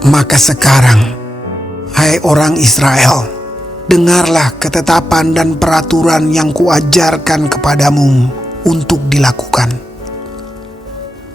Maka sekarang, hai orang Israel, dengarlah ketetapan dan peraturan yang kuajarkan kepadamu untuk dilakukan,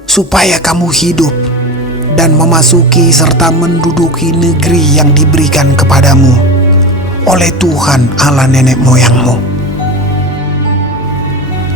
supaya kamu hidup dan memasuki serta menduduki negeri yang diberikan kepadamu oleh Tuhan Allah nenek moyangmu.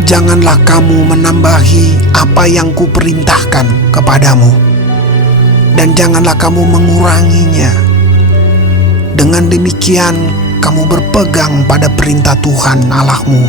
Janganlah kamu menambahi apa yang kuperintahkan kepadamu, dan janganlah kamu menguranginya. Dengan demikian kamu berpegang pada perintah Tuhan Allahmu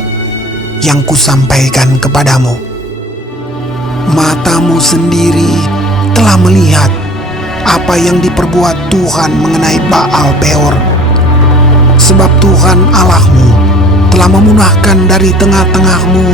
yang kusampaikan kepadamu. Matamu sendiri telah melihat apa yang diperbuat Tuhan mengenai Baal Peor, sebab Tuhan Allahmu telah memunahkan dari tengah-tengahmu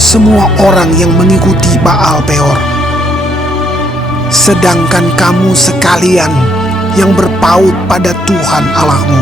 semua orang yang mengikuti Baal Peor. Sedangkan kamu sekalian yang berpaut pada Tuhan Allahmu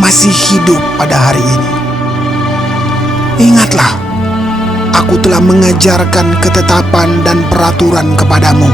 masih hidup pada hari ini. Ingatlah, aku telah mengajarkan ketetapan dan peraturan kepadamu,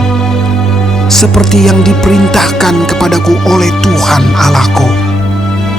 seperti yang diperintahkan kepadaku oleh Tuhan Allahku,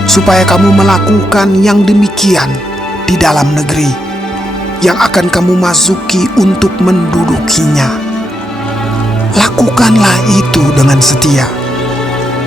supaya kamu melakukan yang demikian di dalam negeri yang akan kamu masuki untuk mendudukinya. Lakukanlah itu dengan setia,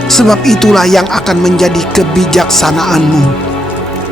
sebab itulah yang akan menjadi kebijaksanaanmu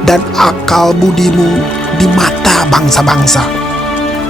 dan akal budimu di mata bangsa-bangsa,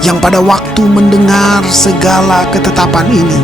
yang pada waktu mendengar segala ketetapan ini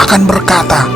akan berkata,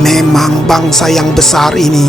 memang bangsa yang besar ini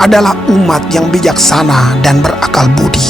adalah umat yang bijaksana dan berakal budi.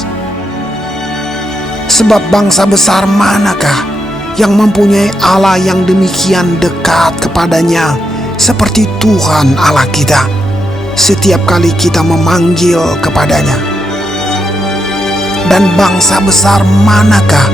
Sebab bangsa besar manakah yang mempunyai Allah yang demikian dekat kepadanya seperti Tuhan Allah kita setiap kali kita memanggil kepadanya? Dan bangsa besar manakah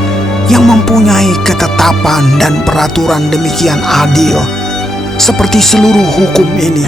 yang mempunyai ketetapan dan peraturan demikian adil seperti seluruh hukum ini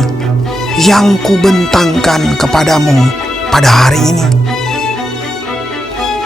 yang kubentangkan kepadamu pada hari ini?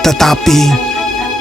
Tetapi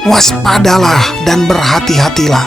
waspadalah dan berhati-hatilah,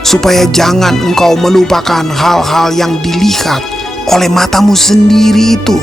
supaya jangan engkau melupakan hal-hal yang dilihat oleh matamu sendiri itu,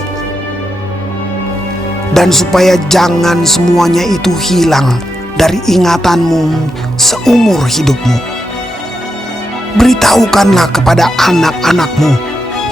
dan supaya jangan semuanya itu hilang dari ingatanmu seumur hidupmu. Beritahukanlah kepada anak-anakmu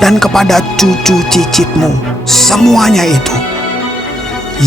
dan kepada cucu cicitmu semuanya itu,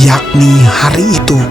yakni hari itu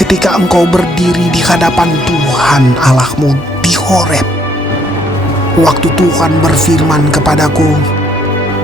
ketika engkau berdiri di hadapan Tuhan Allahmu di Horeb, waktu Tuhan berfirman kepadaku,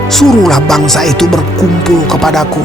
suruhlah bangsa itu berkumpul kepadaku,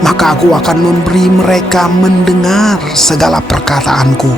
maka aku akan memberi mereka mendengar segala perkataanku,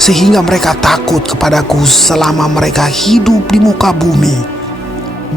sehingga mereka takut kepadaku selama mereka hidup di muka bumi,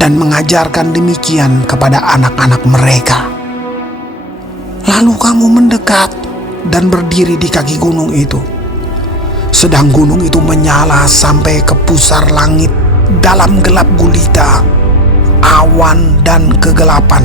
dan mengajarkan demikian kepada anak-anak mereka. Lalu kamu mendekat dan berdiri di kaki gunung itu, sedang gunung itu menyala sampai ke pusar langit dalam gelap gulita, awan dan kegelapan.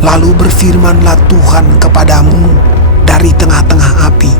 Lalu berfirmanlah Tuhan kepadamu dari tengah-tengah api.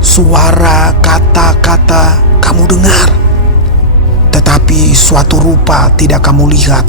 Suara kata-kata kamu dengar, tetapi suatu rupa tidak kamu lihat,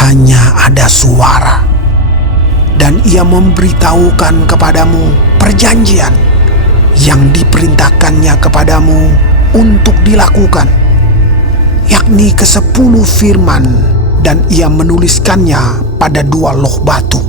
hanya ada suara. Dan ia memberitahukan kepadamu perjanjian yang diperintahkannya kepadamu untuk dilakukan, yakni ke-10 firman, dan ia menuliskannya pada 2 loh batu.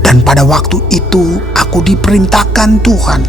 Dan pada waktu itu aku diperintahkan Tuhan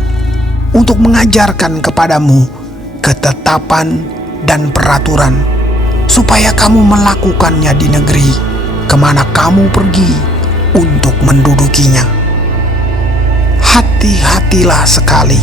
untuk mengajarkan kepadamu ketetapan dan peraturan, supaya kamu melakukannya di negeri kemana kamu pergi untuk mendudukinya. Hati-hatilah sekali,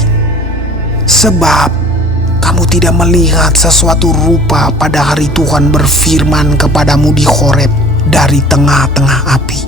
sebab kamu tidak melihat sesuatu rupa pada hari Tuhan berfirman kepadamu di Horeb dari tengah-tengah api,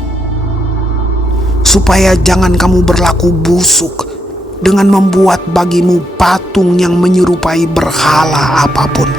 supaya jangan kamu berlaku busuk dengan membuat bagimu patung yang menyerupai berhala apapun,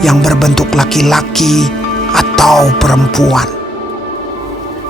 yang berbentuk laki-laki atau perempuan,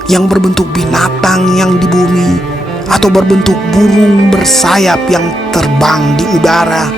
yang berbentuk binatang yang di bumi, atau berbentuk burung bersayap yang terbang di udara,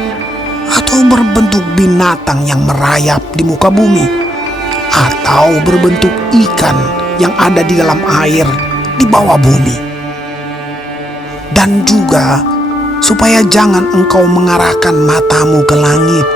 atau berbentuk binatang yang merayap di muka bumi, atau berbentuk ikan yang ada di dalam air di bawah bumi. Dan juga supaya jangan engkau mengarahkan matamu ke langit,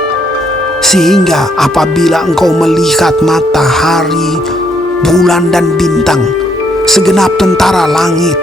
sehingga apabila engkau melihat matahari, bulan dan bintang, segenap tentara langit,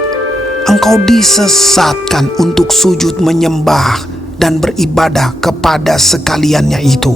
engkau disesatkan untuk sujud menyembah dan beribadah kepada sekaliannya itu,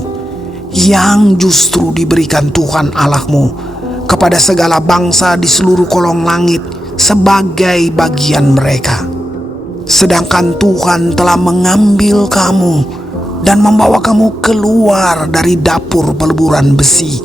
yang justru diberikan Tuhan Allahmu kepada segala bangsa di seluruh kolong langit sebagai bagian mereka. Sedangkan Tuhan telah mengambil kamu dan membawa kamu keluar dari dapur peleburan besi,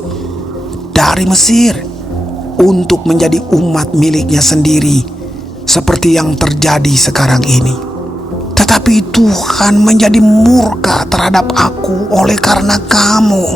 dari Mesir, untuk menjadi umat miliknya sendiri, seperti yang terjadi sekarang ini. Tetapi Tuhan menjadi murka terhadap aku oleh karena kamu,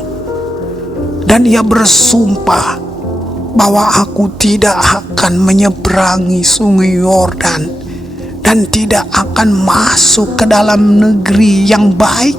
dan Ia bersumpah bahwa aku tidak akan menyeberangi sungai Yordan dan tidak akan masuk ke dalam negeri yang baik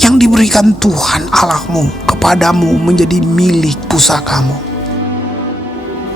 yang diberikan Tuhan Allahmu kepadamu menjadi milik pusakamu.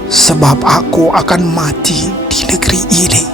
Sebab aku akan mati di negeri ini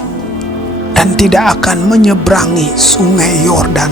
dan tidak akan menyeberangi sungai Yordan,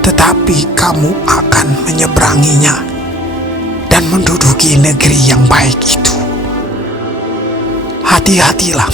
tetapi kamu akan menyeberanginya dan menduduki negeri yang baik itu. Hati-hatilah,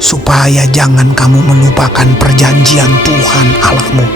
supaya jangan kamu melupakan perjanjian Tuhan Allahmu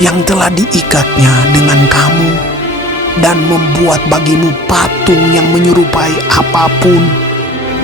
yang telah diikatnya dengan kamu, dan membuat bagimu patung yang menyerupai apapun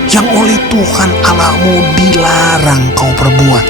yang oleh Tuhan Allahmu dilarang kau perbuat.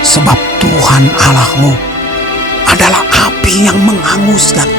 Sebab Tuhan Allahmu adalah api yang menghanguskan,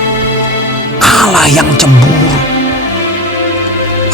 Allah yang cemburu.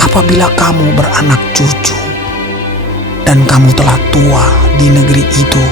Apabila kamu beranak cucu dan kamu telah tua di negeri itu,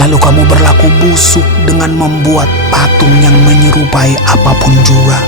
lalu kamu berlaku busuk dengan membuat patung yang menyerupai apapun juga,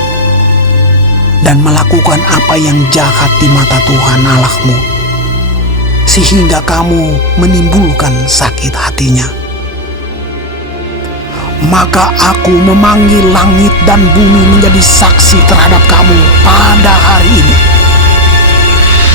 dan melakukan apa yang jahat di mata Tuhan Allahmu, sehingga kamu menimbulkan sakit hatinya, maka aku memanggil langit dan bumi menjadi saksi terhadap kamu pada hari ini,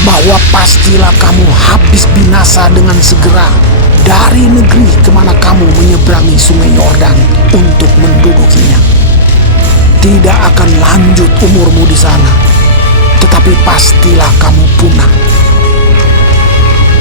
bahwa pastilah kamu habis binasa dengan segera dari negeri kemana kamu menyeberangi sungai Yordan untuk mendudukinya. Tidak akan lanjut umurmu di sana, tetapi pastilah kamu punah.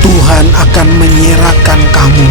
Tuhan akan menyerahkan kamu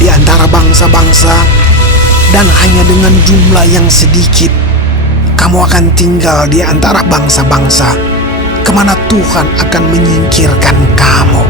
di antara bangsa-bangsa, dan hanya dengan jumlah yang sedikit kamu akan tinggal di antara bangsa-bangsa kemana Tuhan akan menyingkirkan kamu.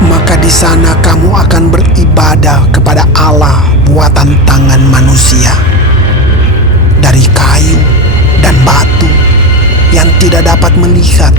Maka di sana kamu akan beribadah kepada Allah buatan tangan manusia, dari kayu dan batu, yang tidak dapat melihat,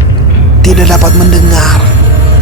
tidak dapat mendengar,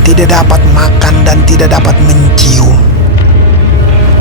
tidak dapat makan, dan tidak dapat mencium.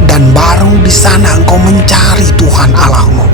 Dan baru di sana engkau mencari Tuhan Allahmu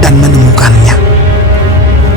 dan menemukannya,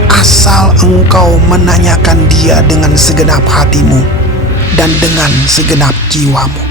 asal engkau menanyakan Dia dengan segenap hatimu dan dengan segenap jiwamu.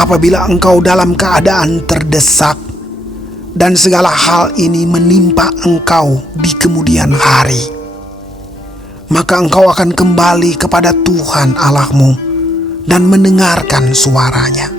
Apabila engkau dalam keadaan terdesak dan segala hal ini menimpa engkau di kemudian hari, maka engkau akan kembali kepada Tuhan Allahmu dan mendengarkan suaranya.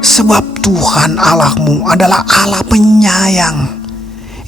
Sebab Tuhan Allahmu adalah Allah penyayang.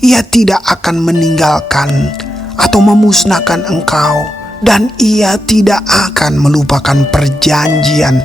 Ia tidak akan meninggalkan atau memusnahkan engkau, dan Ia tidak akan melupakan perjanjian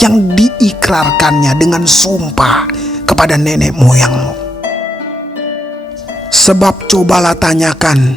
yang diikrarkannya dengan sumpah kepada nenek moyangmu. Sebab cobalah tanyakan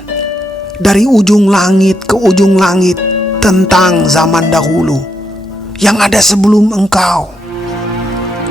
dari ujung langit ke ujung langit tentang zaman dahulu yang ada sebelum engkau.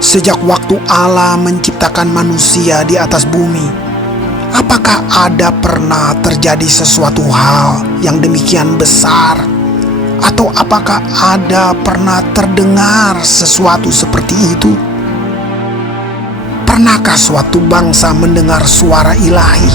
Sejak waktu Allah menciptakan manusia di atas bumi, apakah ada pernah terjadi sesuatu hal yang demikian besar? Atau apakah ada pernah terdengar sesuatu seperti itu? Pernahkah suatu bangsa mendengar suara ilahi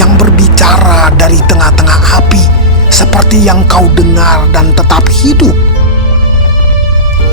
yang berbicara dari tengah-tengah api seperti yang kau dengar dan tetap hidup?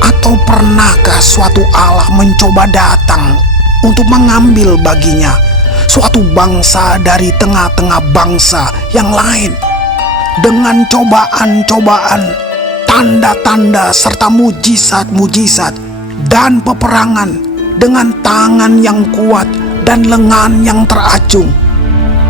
Atau Atau pernahkah suatu Allah mencoba datang untuk mengambil baginya suatu bangsa dari tengah-tengah bangsa yang lain dengan cobaan-cobaan, tanda-tanda serta mujizat-mujizat dan peperangan dengan tangan yang kuat dan lengan yang teracung,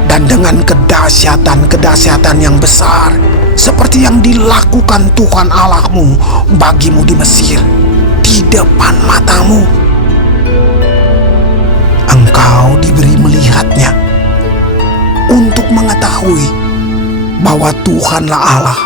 dan dengan kedahsyatan-kedahsyatan yang besar seperti yang dilakukan Tuhan Allahmu bagimu di Mesir, di depan matamu. Engkau diberi melihatnya untuk mengetahui bahwa Tuhanlah Allah,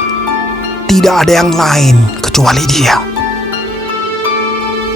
tidak ada yang lain kecuali Dia.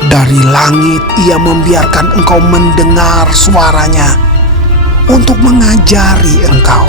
Dari langit Ia membiarkan engkau mendengar suaranya untuk mengajari engkau.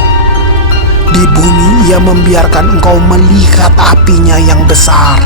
Di bumi Ia membiarkan engkau melihat apinya yang besar,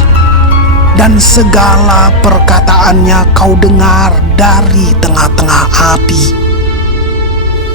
dan segala perkataannya kau dengar dari tengah-tengah api.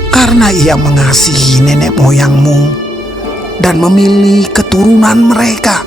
Karena Ia mengasihi nenek moyangmu dan memilih keturunan mereka,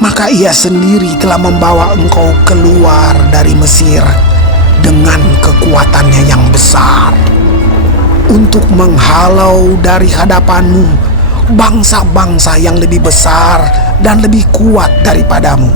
maka Ia sendiri telah membawa engkau keluar dari Mesir dengan kekuatannya yang besar, untuk menghalau dari hadapanmu bangsa-bangsa yang lebih besar dan lebih kuat daripadamu,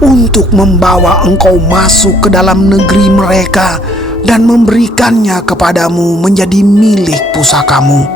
untuk membawa engkau masuk ke dalam negeri mereka dan memberikannya kepadamu menjadi milik pusakamu,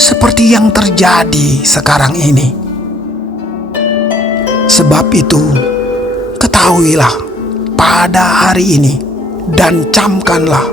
seperti yang terjadi sekarang ini. Sebab itu, ketahuilah pada hari ini dan camkanlah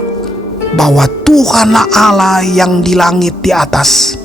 bahwa Tuhanlah Allah yang di langit di atas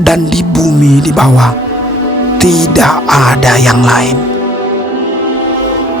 dan di bumi di bawah, tidak ada yang lain.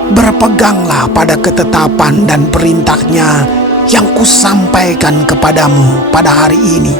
Berpeganglah pada ketetapan dan perintahnya yang kusampaikan kepadamu pada hari ini,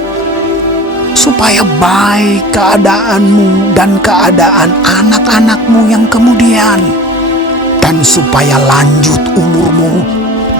supaya baik keadaanmu dan keadaan anak-anakmu yang kemudian, dan supaya lanjut umurmu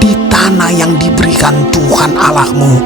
di tanah yang diberikan Tuhan Allahmu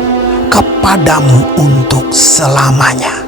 kepadamu untuk selamanya.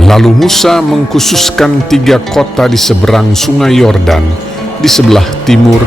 Lalu Musa mengkhususkan 3 kota di seberang sungai Yordan di sebelah timur,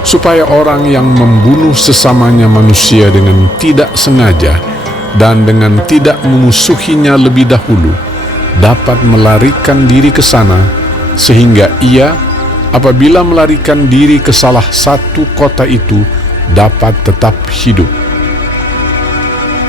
supaya orang yang membunuh sesamanya manusia dengan tidak sengaja dan dengan tidak memusuhinya lebih dahulu dapat melarikan diri ke sana, sehingga ia apabila melarikan diri ke salah satu kota itu dapat tetap hidup.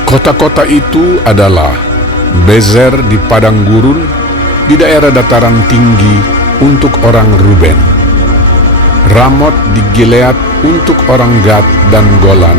Kota-kota itu adalah Bezer di padang gurun di daerah dataran tinggi untuk orang Ruben, Ramot di Gilead untuk orang Gad, dan Golan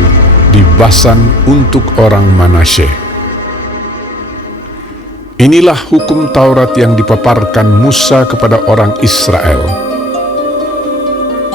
di Basan untuk orang Manasye. Inilah hukum Taurat yang dipaparkan Musa kepada orang Israel.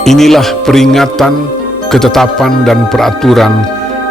Inilah peringatan, ketetapan dan peraturan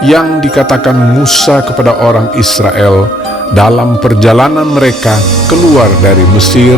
yang dikatakan Musa kepada orang Israel dalam perjalanan mereka keluar dari Mesir,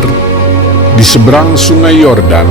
di seberang sungai Yordan,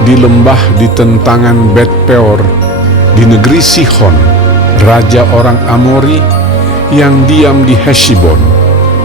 di lembah di tentangan Bet Peor, di negeri Sihon, raja orang Amori, yang diam di Heshbon,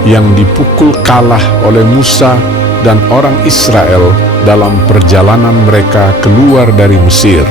yang dipukul kalah oleh Musa dan orang Israel dalam perjalanan mereka keluar dari Mesir.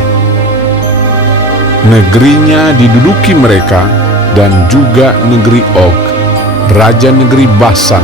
Negerinya diduduki mereka, dan juga negeri Og, raja negeri Basan.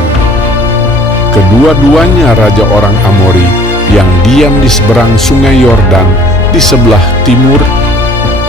Kedua-duanya raja orang Amori yang diam di seberang sungai Yordan di sebelah timur,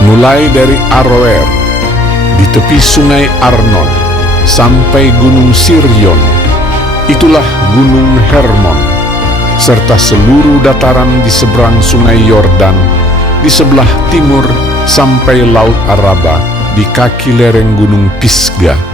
mulai dari Aroer di tepi sungai Arnon sampai gunung Sirion, itulah gunung Hermon, serta seluruh dataran di seberang sungai Yordan di sebelah timur sampai Laut Araba di kaki lereng gunung Pisga.